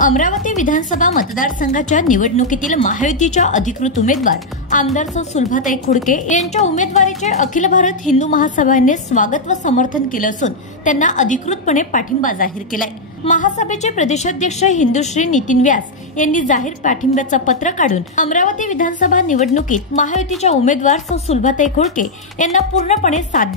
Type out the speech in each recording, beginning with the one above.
अमरावती विधानसभा मतदारसंघाच्या निवडणुकीतील महायुतीच्या अधिकृत उमेदवार आमदार सौ सुलभाताई खोडके यांच्या उमेदवारीचे अखिल भारत हिंदू महासभेने स्वागत व समर्थन केले असून त्यांना अधिकृतपणे पाठिंबा जाहीर केलाय। महासभेचे प्रदेशाध्यक्ष हिंदुश्री नितीन व्यास यांनी जाहीर पाठिंब्याचं पत्र काढून अमरावती विधानसभा निवडणुकीत महायुतीच्या उमेदवार सौ सुलभाताई खोडके यांना पूर्णपणे साथ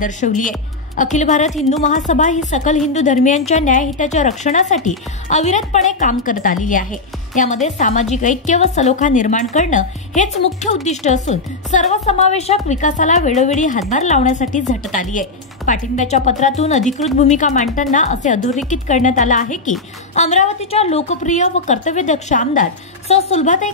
दर्शवली आहे। अखिल भारत हिंदू महासभा ही सकल हिंदू धर्मियांच्या न्यायहिताच्या रक्षणासाठी अविरतपणे काम करत आलेली आहे। यामध्ये सामाजिक ऐक्य व सलोखा निर्माण करणं हेच मुख्य उद्दिष्ट असून सर्वसमावेशक विकासाला वेळोवेळी हातभार लावण्यासाठी झटत आली आहे। पाठिंब्याच्या पत्रातून अधिकृत भूमिका मांडताना असे अधोरेखित करण्यात आलं आहे की अमरावतीच्या लोकप्रिय व कर्तव्यदक्ष आमदार सौ सुलभाताई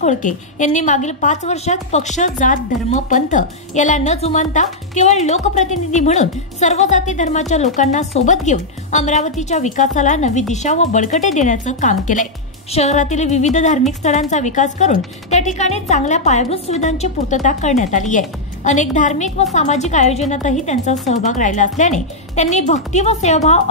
खोडके यांनी मागील 5 वर्षात पक्ष, जात, धर्म, पंथ याला न जुमानता केवळ लोकप्रतिनिधी म्हणून सर्व जाती धर्माच्या लोकांना सोबत घेऊन अमरावतीच्या विकासाला नवी दिशा व बळकटी देण्याचं काम केलंय। शहरातील विविध धार्मिक स्थळांचा विकास करून त्या ठिकाणी चांगल्या पायाभूत सुविधांची पूर्तता करण्यात आली आहे। अनेक धार्मिक व सामाजिक आयोजनातही त्यांचा सहभाग राहिला असल्याने त्यांनी भक्ती व सेवाभाव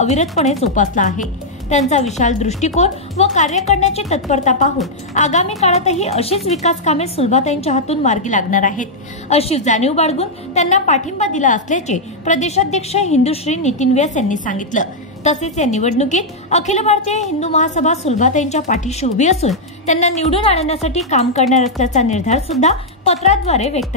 अविरतपणे जोपासला आहे। त्यांचा विशाल दृष्टिकोन व कार्य करण्याची तत्परता पाहून आगामी काळातही अशीच विकास कामे सुलभाताईंच्या हातून मार्गी लागणार आहेत अशी जाणीव बाळगून त्यांना पाठिंबा दिला असल्याचे प्रदेशाध्यक्ष हिंदुश्री नितीन व्यास यांनी सांगितलं। तसेच या निवडणुकीत अखिल भारतीय हिंदू महासभा सुलभाताईंच्या पाठीशी उभी असून त्यांना निवडून आणण्यासाठी काम करणार असल्याचा निर्धार सुद्धा पत्राद्वारे व्यक्त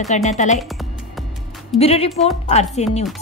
करण्यात आलाय। Bureau report RCN news.